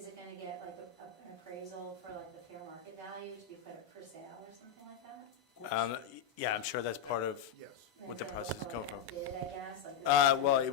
Is it gonna get like an appraisal for like the fair market value to be put up for sale or something like that? Yeah, I'm sure that's part of Yes. what the And then process is go going like from. a bid, I guess, like. Well, it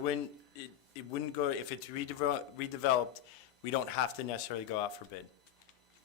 wouldn't go, if it's redeveloped, we don't have to necessarily go out for bid.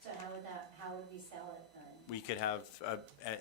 So how would we sell it then? We could have,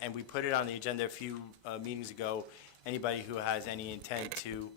and we put it on the agenda a few meetings ago, anybody who has any intent to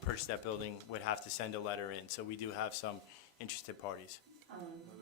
purchase that building would have to send a letter in. So we do have some interested parties.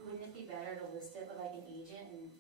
Wouldn't it be better to list it with like an agent and,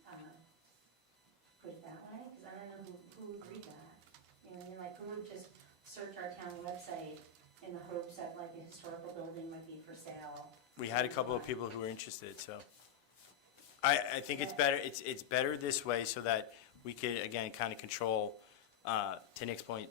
put it that way? Cause I don't know who would read that. You know what I mean? Like, who would just search our town website in the hopes that like a historical building might be for sale We had a couple of people who were interested, so. I think it's better this way so that we could, again, kind of control, to Nick's point,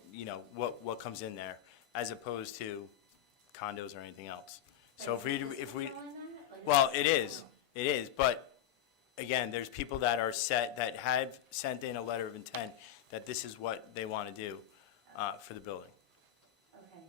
what comes in there, as opposed to condos or anything else. So if we, well, it is, but again, there's people that are that have sent in a letter of intent that this is what they want to do, for the building. Okay,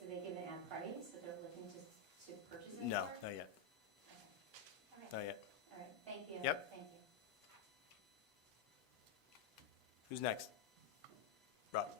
do they give an ad price that they're looking to purchase it No, for? not yet, Okay. All right. not yet. All right, thank you. Yep. Thank you. Who's next? Rob.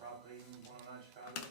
Property 109 Chicago.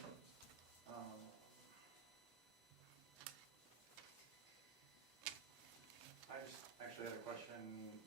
I just actually had a question,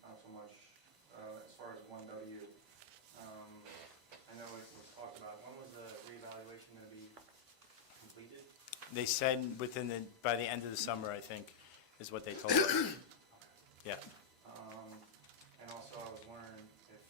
not so much as far as 1W. I know it was talked about, when was the reevaluation going to be completed? They said by the end of the summer, I think, is what they told us. Yeah. And also, I was wondering if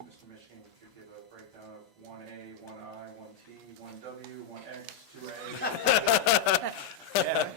Mr. Michigan could give a breakdown of 1A, 1I, 1T, 1W, 1X, 2A. Yeah.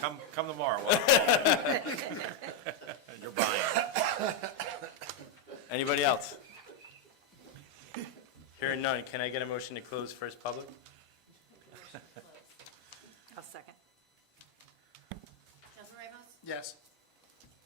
Come tomorrow. You're buying. Anybody else? Hearing none, can I get a motion to close first public? I'll second. Councilman Ramos? Yes.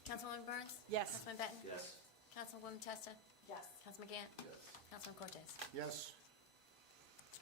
Councilwoman Burns? Yes. Councilman Benton? Yes. Councilwoman Testa? Yes. Councilman Gann? Yes. Councilman Cortez? Yes.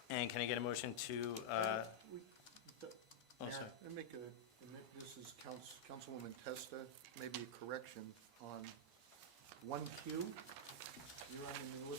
And can I get a motion to, oh, sorry. I make this is Councilwoman Testa, maybe a correction on 1Q. You're on the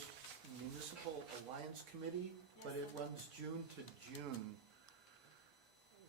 Municipal Alliance Committee, but it runs June to June.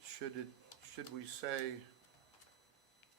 Should we say,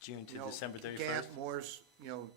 June to you know, December 31st? Gant, Morse,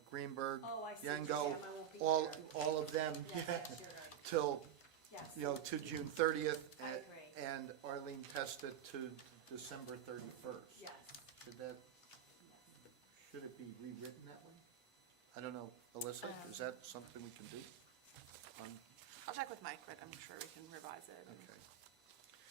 Greenberg, Oh, I see what you're Yango, saying. I won't be all of them, Yes, yes, you're right. till, Yes. to June 30th. I agree. And Arlene Testa to December 31st. Yes. Should it be rewritten that way? I don't know. Alyssa, is that something we can do? I'll check with Mike, but I'm sure we can revise it. Okay.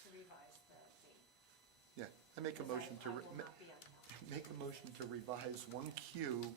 To revise the date. Yeah, I make a motion to, I will not be on council. make a motion to revise 1Q,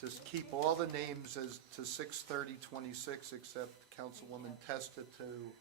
to keep all the names as to 6/30/26, except Councilwoman Testa to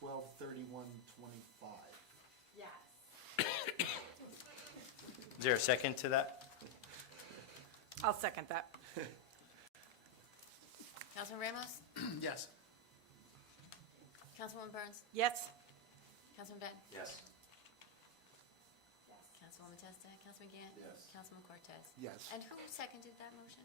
12/31/25. Yes. Is there a second to that? I'll second that. Councilman Ramos? Yes. Councilwoman Burns? Yes. Councilman Benton? Yes. Yes. Councilwoman Testa? Councilman Gann? Yes. Councilman Cortez? Yes. And who seconded that motion?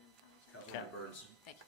Councilwoman Burns. Thank you.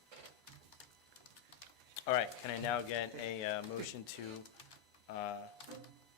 All right, can I now get a motion to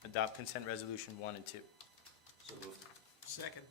adopt consent resolution 1 and 2? So moved. Second.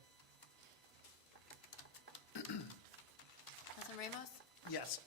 Councilman Ramos? Yes.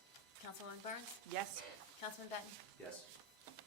Councilwoman Burns? Yes. Councilman Benton? Yes.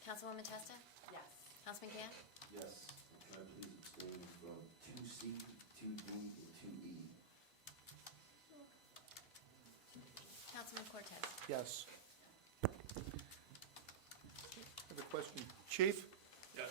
Councilwoman Testa? Yes. Councilman Gann? Yes. Can I please abstain from 2C, 2D, and 2E? Councilman Cortez? Yes. I have a question. Chief? Yes.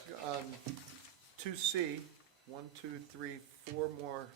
2C, 1, 2, 3, 4 more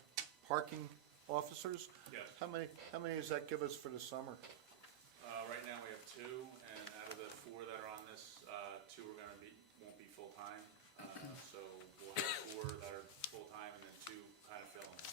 parking officers? Yes. How many does that give us for the summer? Right now, we have 2, and out of the 4 that are on this, 2 won't be full-time. So we'll have 4 that are full-time and then 2 kind of filling.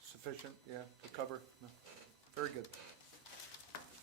Sufficient, yeah, to cover? No. Very good.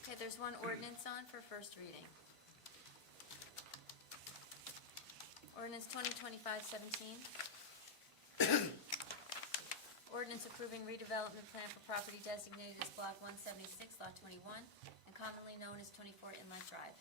Okay, there's one ordinance on for first reading. Ordinance 2025-17. Ordinance approving redevelopment plan for property designated as Block 176, Lot 21, and commonly known as 24 Inlet Drive.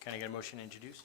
Can I get a motion to introduce?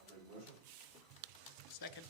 I'll make a motion. Second.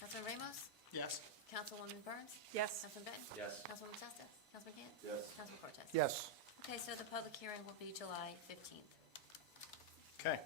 Councilman Ramos? Yes. Councilwoman Burns? Yes. Councilman Benton? Yes. Councilwoman Testa? Councilman Gann? Yes. Councilman Cortez? Yes. Okay, so the public hearing will be July 15th. Okay.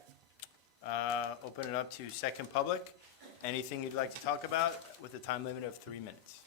Open it up to second public. Anything you'd like to talk about with a time limit of 3 minutes?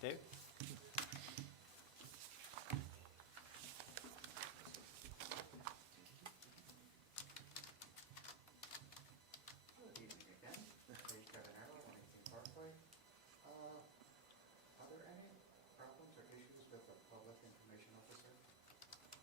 Dave?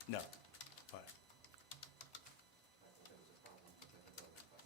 No. Fine. I thought there was a problem with the building, but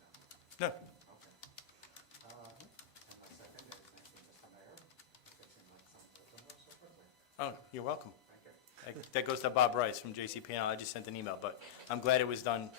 no. No. Okay. And my second is thank you, Mr. Mayor, fixing like some of them so quickly. Oh, you're welcome. Thank you. That goes to Bob Rice from JCPenney. I just sent an email, but I'm glad it was done.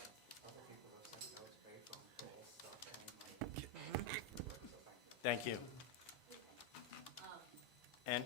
Other people have sent notes, paid phone calls, stuff, and like, so Thank thank you. you. Ann?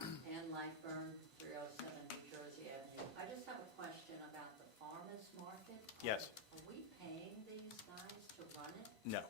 Ann Lightburn, 307 New Jersey Avenue. I just have a question about the farmer's market. Yes. Are we paying these guys to run it? No.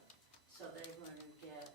So they're going to get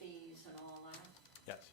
fees and all that? Yes.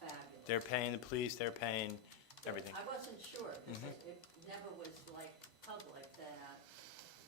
Fabulous. They're paying the police, they're paying everything. I wasn't sure, because it never was like public that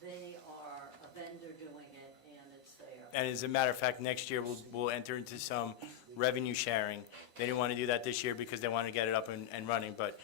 they are a vendor doing it and it's there. And as a matter of fact, next year, we'll enter into some revenue sharing. They didn't want to do that this year because they want to get it up and running, but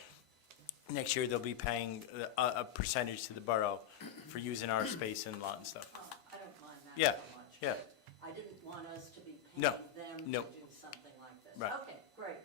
next year, they'll be paying a percentage to the borough for using our space and lot and stuff. Oh, I don't mind that Yeah, so much. yeah. but I didn't want us to be No, paying them no. to do something like this. Right. Okay, great,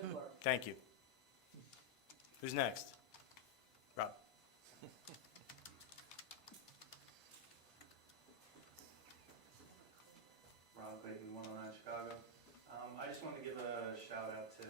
good work. Thank you. Who's next? Rob? Ron Clayton, 109 Chicago. I just wanted to give a shout out to,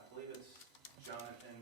I believe it's Jonathan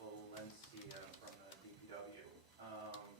Valencia from the DPW.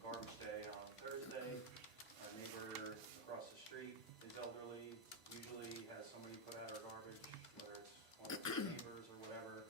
Garbage day on Thursday, a neighbor across the street is elderly, usually has somebody put out her garbage, whether it's one of his neighbors or whatever.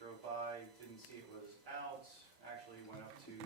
Drove by, didn't see it was out, actually went up to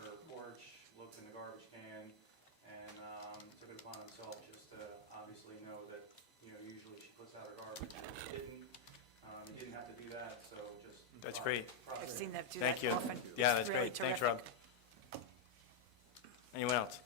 her porch, looked in the garbage can, and took it upon himself just to obviously know that, usually she puts out her garbage. He didn't. He didn't have to do that, so just. That's great. I've seen them do that Thank you. often. Yeah, It's that's really great. Thanks, Rob. terrific. Anyone else?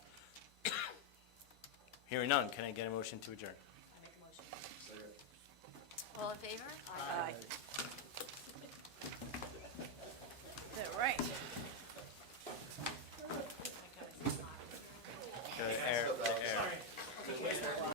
Hearing none, can I get a motion to adjourn? All in favor? Aye. All right.